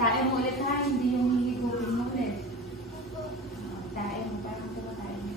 Tae mo ulit ha, hindi yung hihigupin mo ulit. Tae mo, parang tae mo.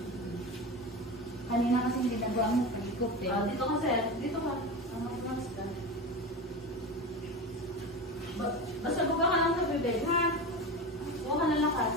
Kanina kasi hindi nagawa mo, pagikup eh. Dito ka sir, dito ka. Mas ka. Basta buka ka lang sa bibig, ha? Buka ka ng lakas.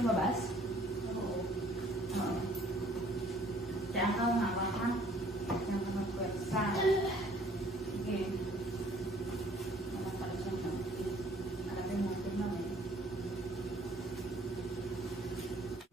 Lumabas? Oo. Oo. Diyan ka humawak ha? Diyan ka magpwersa. Sige. Walang pala siyang kampi. Alapin mo ito na eh.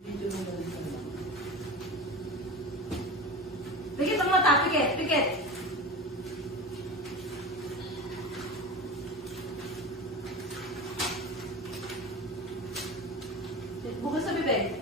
Video mo lang sa lang. Pikit ang mata, pikit, pikit. Bukas sa bibig.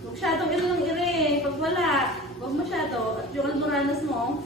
Huwag masyadong ito ng ire. Pag wala, huwag masyado. At yung almoranas mo,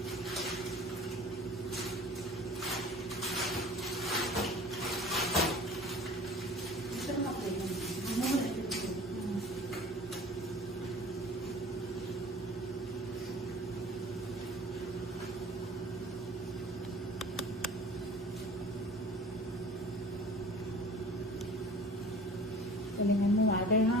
Galingan mo, mother ha?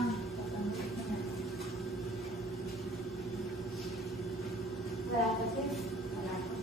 Wala pa sis? Wala pa.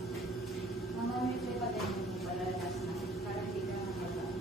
Mamamit ko pa din yung palalas na. Para hindi ka makagawa.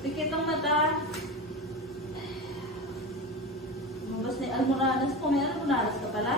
dikit ang mata. Lumabas ni almoranas po. May almoranas ka pala?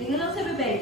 Tingnan lang sa bibig.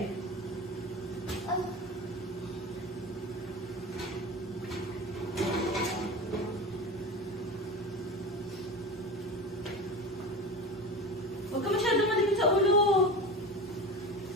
Huwag ka masyado malikit sa ulo.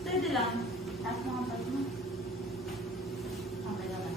Steady lang. Taas mo ang pag mo. Okay naman.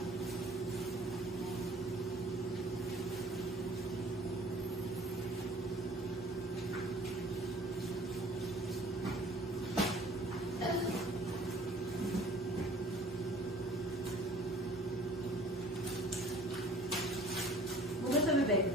Bukas sa bibig.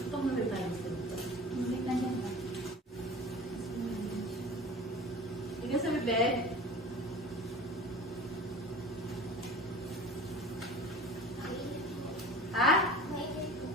Ito mo rin tayo sa bibig. Hindi ka dyan ba? Tingnan sa bibig. Ha?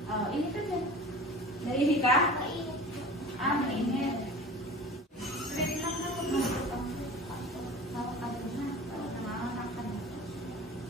Oh, init ka dyan. Naihi ka? Mainit. Ready lang na kung hawak ka doon na. Para namamakak ka na.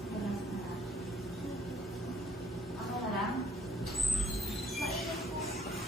Relax na lang. Ako na lang.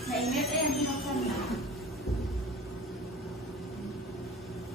Mainit eh, binuksan na.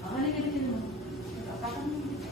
Ako na gamitin mo. Ito, parang hindi ka.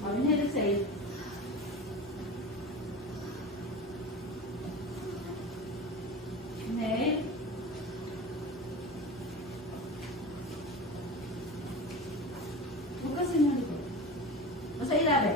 Ano niya say? Nail? Bukasin mo dito. Basta ilabi.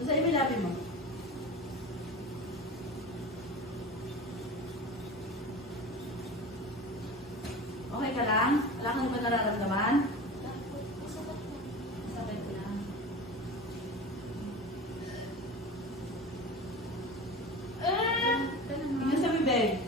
Basta ilabi mo. Okay ka lang? Wala kang ba nararamdaman? Sakit lang. Tingnan sa bibig.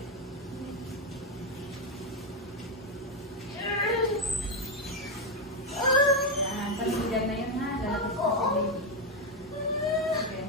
Yan, paligyan na yun ha. Lalabas ka si baby. Okay.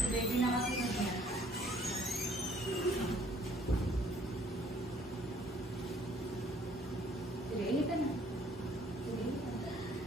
Si baby na kasi sa dyan. Sige, init ka na. Sige, init ka na. Sige.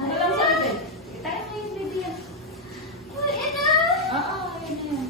Ano lang sa bibig? Sige, tayo na yung baby yan. Oo, yan na yan.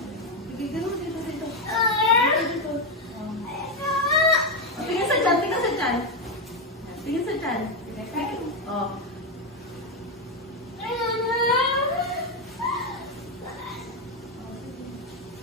Sige, ganun dito dito. Dito. Oh. Tingnan sa tiyan, tingnan sa tiyan. Tingnan sa tiyan. Sige, tayo. Oh.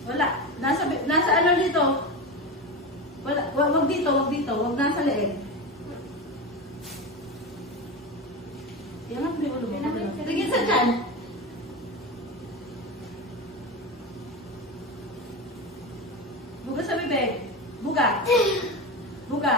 Wala. Nasa ano dito? Wag dito, wag nasa leeg. Yan ang hindi mo lumabas. Tingin sa dyan. Buga sa bibig. Buga. Buga.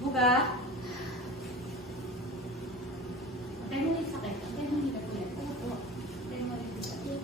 Buga. Tayo mo yung sakit. Tayo mo yung sakit. Tayo mo yung sakit.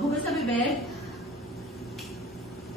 Buga sa bibig.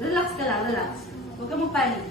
Relax ka lang, relax. Huwag ka magpanik.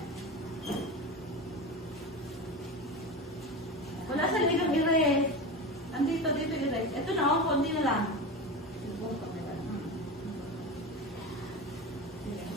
Wala sa ligang ire. Andito, dito ire. Ito na, konti na lang.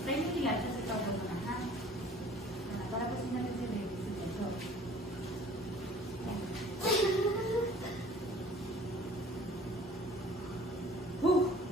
Tayo mo tingnan sa ikaw mo na, ha? Para pa sinabi sila.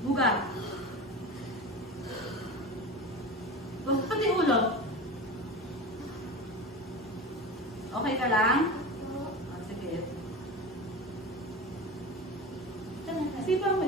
Buga. Pati ulo. Okay ka lang? Sige. Sipa mo.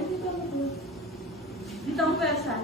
Dito ang pwersa.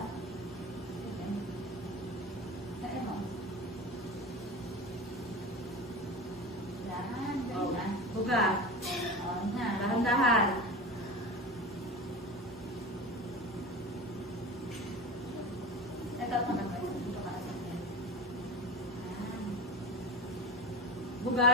Buga. Dahan-dahan. Buga.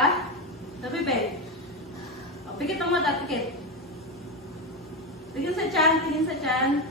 Sa bibig. Pikit ang mata, pikit. Tingin sa tiyan.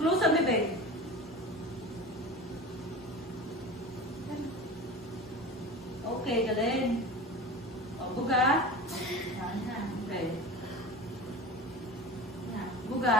Close sa bibig. Okay, galing. Buga. Okay. Buga.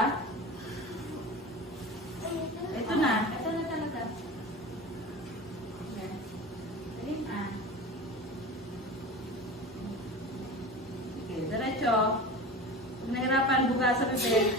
Ito na. Ito na talaga. Galing ah. Okay, diretso. Pag nahirapan, buga sa bibig.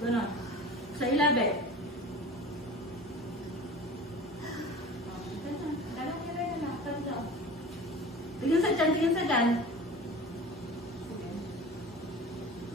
Ganon. Sa ilabe. Tingin sa dyan.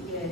Sige.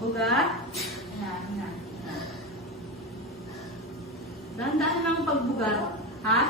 Buga. Dahan-dahan lang ang pagbuga. Ha?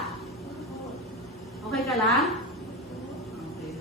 Okay ka lang? Okay.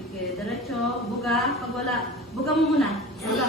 Okay, diretso. Buga. Pag wala, buga mo muna. Buga.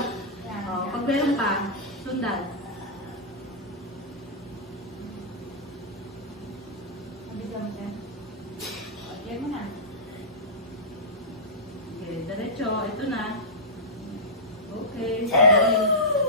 Pag meron pa, sundan. Okay, diretso. Ito na. Okay.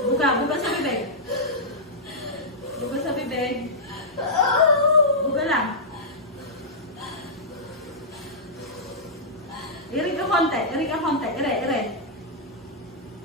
Buga sa bibig. Buga sa bibig. Buga lang. Iri ka konti. Ire.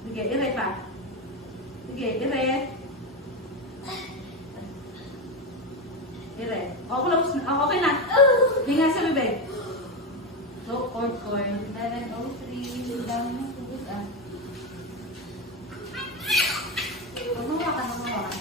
Sige, ire pa. Sige, ire. Ire. Close na. Okay na. Hinga sa bibig. So, cord. 11:03. Down mo tubos ah. Huwag mo hawakan.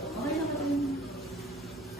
Okay na ba yun?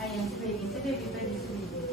Ayan, si baby. Pwede si baby.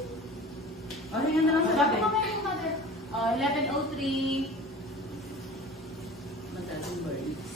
Hinga na lang sa bibig. 11:03. Madaling birds.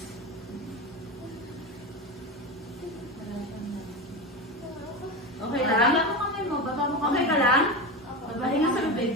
Okay lang? Baba mo kamay mo. Okay ka lang? Hinga sa bibig.